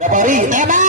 Pari tembak.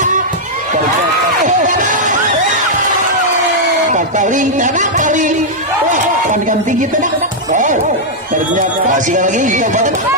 Kali tembak Pari. Wah, kan tinggi tembak. Oh, ternyata kasih lagi coba tembak.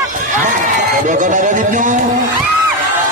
Dua kali aditnya.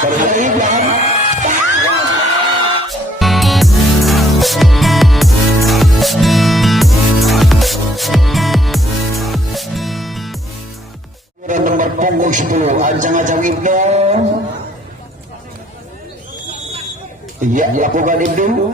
Terlari belakang. Nomor punggung 10 ancang-ancang Ibnu. Iya, lakukan Ibnu.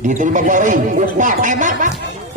Diterima Pari. Umpak tembak.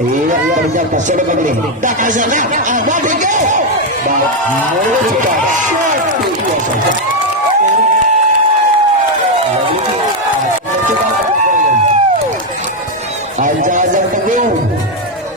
Iya, ternyata sudah kembali. Tak kasarnya. Apa begitu? Mulut cepat. Ancang-ancang Teguh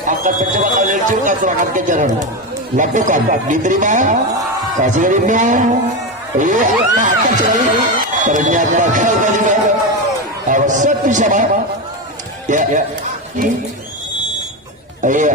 akan mencoba meluncurkan serangan kejaran. Lakukan, diterima. Kasih Ibnu. Iya, mantap sekali. Ternyata kau juga. Satu sama. Ya. Iya.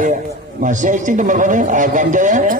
Masih isi nomor mana? Agam Jaya.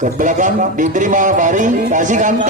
Ke belakang diterima Pari. Kasihkan.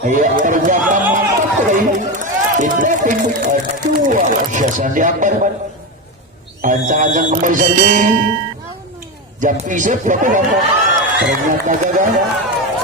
Iya, ternyata mantap sekali. Aduh, Syasan diapan. Ancang-ancang kembali sandi. Jumping set lakukan. Ternyata gagal.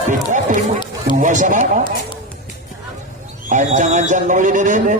Diterapin. 2 sama. Ancang-ancang kembali dari.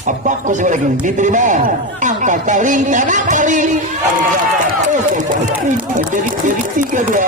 Apa kau lagi diterima? Angkat tali, tembak Pari. Jadi 3-2.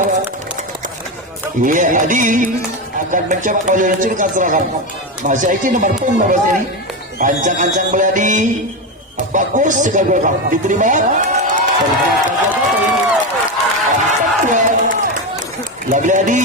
Iya, Adi akan mencoba meluncurkan serangan. Masih itu nomor punggung nomor sini. Ancang-ancang Meladi. Bagus sekali belakang. Diterima. Meladi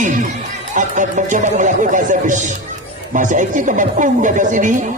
akan mencoba melakukan servis. Masih itu nomor punggung jaga sini.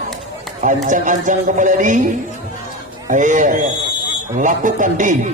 Ancang-ancang kembali. Lakukan di.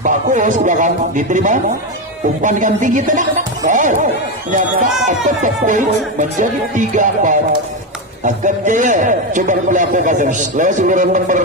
Bagus belakang. Diterima. Umpankan tinggi tembak. Oh, nyata akan poin menjadi 3-4. Agam Jaya coba melakukan servis. Lewat seluruh nomor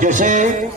Jose.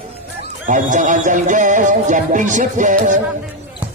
Ancang-ancang Jos, jumping shot Jos.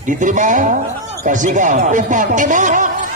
Diterima. Kasihkan umpan tembak.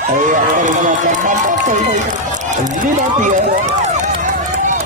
Ternyata mantap poin. 5-3.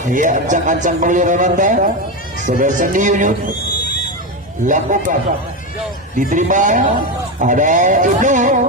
Iya, ancang-ancang pemeliharaan Anda. Saudara Sandi Yunus. Lakukan. Diterima. Ada Ibnu.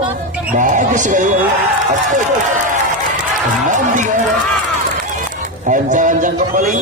Bagus sekali. 6-3. Ancang-ancang kembali.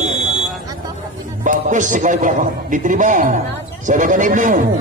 Bagus sekali belakang. Diterima. Saudara Ibnu.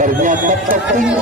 Ternyata topping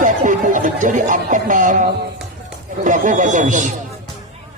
tapi menjadi 4-6. Lakukan servis.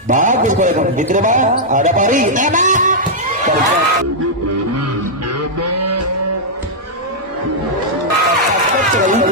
Bagus belakang. Diterima. Ada Pari.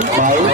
Baik.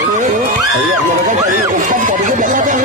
Iya, mereka dari umpan tadi ke belakang.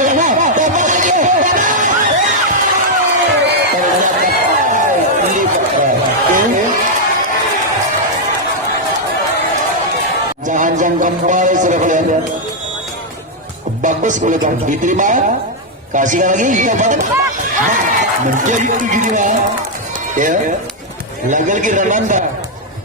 Jangan kembali sudah kalian. Bagus belakang. Diterima. Kasihkan lagi. Menjadi 7-5. Ya. Lagi-lagi Rolanda.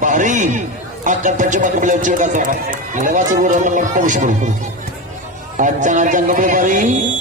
Pari akan mencoba meluncurkan serangan lewat seluruh lempung 10. Ancang-ancang kembali Pari.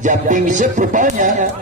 Jumping shot rupanya.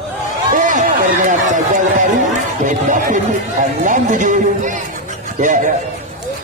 Wah, ternyata gagal Pari. Tetapi 6-7. Ya.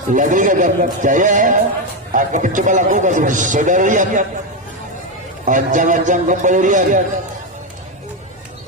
Lagi gagal Jaya akan mencoba lakukan saudara lihat. Ancang-ancang kembali lihat.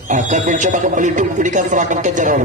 Akan mencoba kembali berikan serangan kejaran.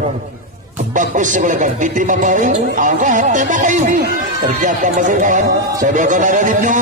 Bagus sekali kan. Diterima Pari. Angkat tembak kayu. Ternyata masih kawan. Saudara kanan aditnya.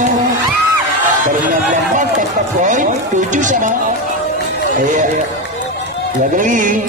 Ternyata mantap poin 7 sama. Iya. Lagi.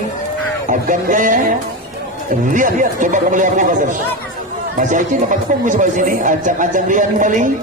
Agam Jaya. Lihat. Coba kembali aku kasar. Masih Aici dapat punggung sebelah sini. Ancang-ancang Rian kembali.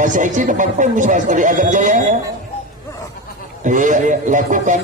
Masih Aici dapat punggung sebelah dari Agam Jaya. Iya. Lakukan.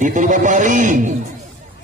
Diterima Pari.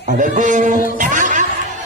Ada gol.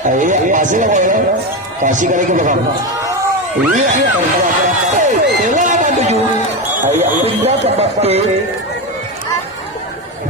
Iya, masih lah boy. Kasih kali ke belakang. Iya, terlalu 7. Iya, pindah ke basket.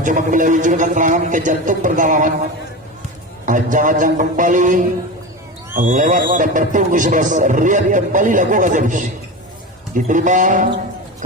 Coba meluncurkan serangan ke jantung pertamaan. Ancang-ancang kembali lewat dan bertunggu 11. Rian kembali lakukan servis. Diterima.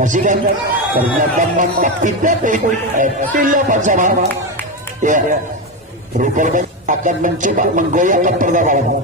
Kasihkan. ternyata mantap tidak dilawan sama ya Ruperman akan mencoba menggoyahkan pertahanan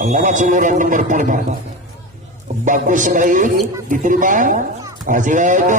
lewat saluran nomor 5 bagus sekali diterima hasil itu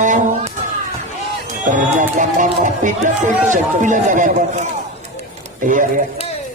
ternyata mantap tidak 9-8 iya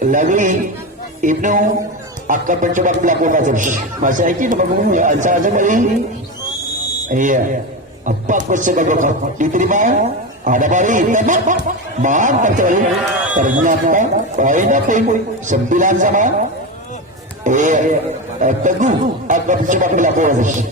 lagi Ibnu akan mencoba melakukan terus masa ini nomor 2 ya aja kali iya bagus sekali diterima ada Bari tembak mantap sekali ternyata poin 9 sama Teguh akan mencoba melakukan terus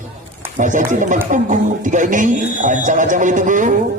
masa ini nomor punggung 3 ini ancang-ancang beli Teguh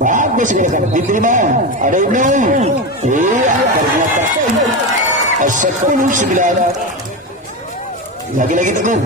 bagus sekali diterima ada Ibnu iya ternyata 10-9 lagi-lagi Teguh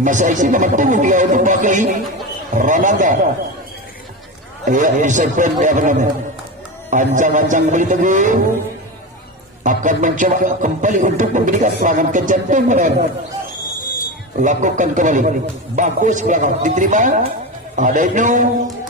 masa ini nomor punggung 3 untuk mewakili Ronaldo iya Isepen ya benar ancang-ancang beli Teguh akan mencoba kembali untuk memberikan serangan ke jantung lakukan kembali bagus belakang diterima ada Ibnu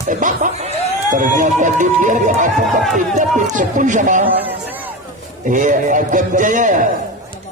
tembak ternyata dibiarkan apakah tidak 10 sama Agam Jaya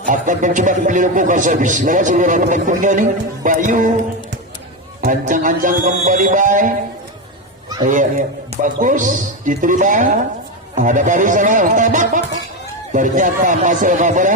akan mencoba kembali lakukan servis lewat seluruh pemainnya ini Bayu ancang-ancang kembali baik bagus diterima ada Bari sana tembak ternyata masih bola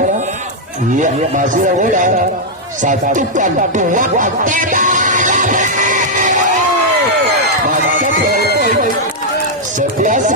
iya masih bola satu kan dua tembak mantap sebelas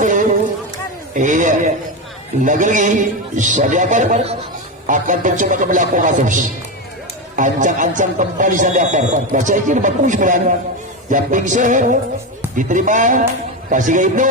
iya lagi Sandiapar akan mencoba kembali melakukan servis ancang-ancang kembali Sandiapar baca ini 49 jumping shot diterima kasih ke Ibnu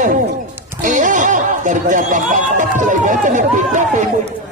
iya ternyata mantap sekali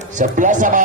11 sama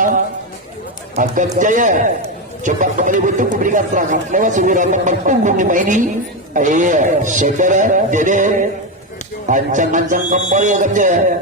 Agam Jaya coba kembali untuk memberikan serangan lewat sembilan nomor punggung 5 ini iya saudara Dede ancang-ancang kembali Agam Jaya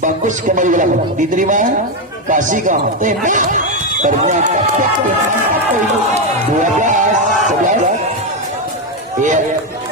bagus kembali belakang diterima kasih ke tembak ternyata 12-11 iya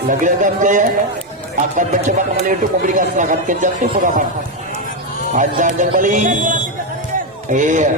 lagi Agam Jaya akan mencoba kembali untuk memberikan serangan ke jantung perlahan ancang-ancang kembali iya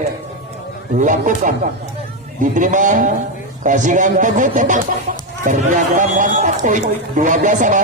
lakukan diterima kasihkan Teguh tembak ternyata mantap poin 12 sama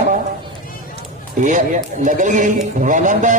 iya lagi Ronaldo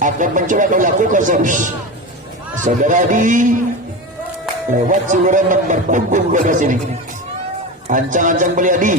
akan mencoba melakukan servis saudara di lewat seluruh nomor punggung 12 ini ancang-ancang beli Adi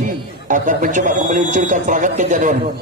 akan mencoba kembali meluncurkan serangan ke jadwal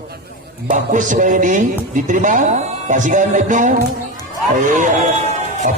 bagus sekali diterima kasihkan Ibnu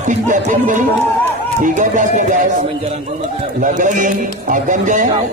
pindah kembali 13 lagi Agam Jaya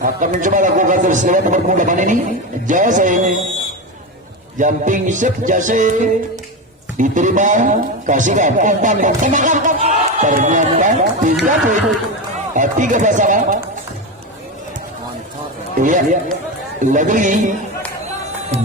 akan mencoba lakukan terus lewat nomor punggung 8 ini Jase jumping shot Jase diterima kasihkan umpan tembakan ternyata pindah 13 sama iya lagi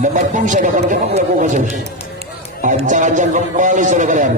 nomor punggung saya akan mencoba melakukan terus ancang-ancang kembali saudara kalian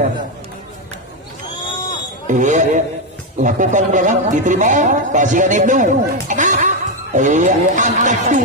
iya lakukan belakang diterima kasihkan Ibnu iya angkat 2-3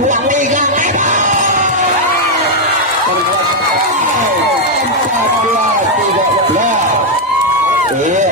iya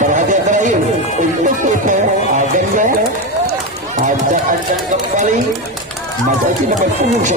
perhatian terakhir untuk itu Agam Jaya ancang-ancang kembali masa itu nomor punggung 1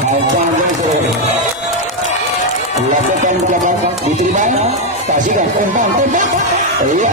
ancang-ancang saudara lakukan belakang diterima kasihkan umpan tembak iya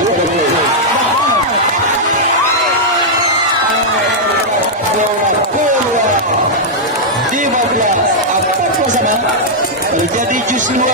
di 15 apa suasana terjadi jus 2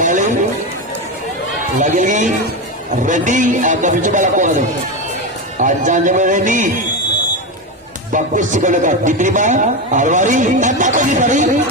kali lagi ready akan mencoba lakukan ancang-ancang ready bagus sekali diterima Alwari tembak lagi Bari 15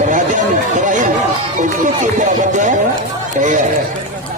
perhatian terakhir untuk kita baca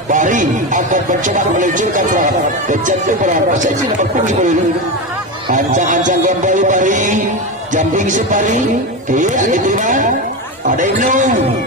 Bari akan mencoba meluncurkan serangan ke jantung perlahan sesi nomor punggung 10 ancang-ancang kembali Bari jumping shot Bari iya diterima ada Ibnu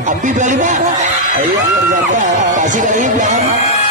Abi 25 Iya ternyata kasih dari belakang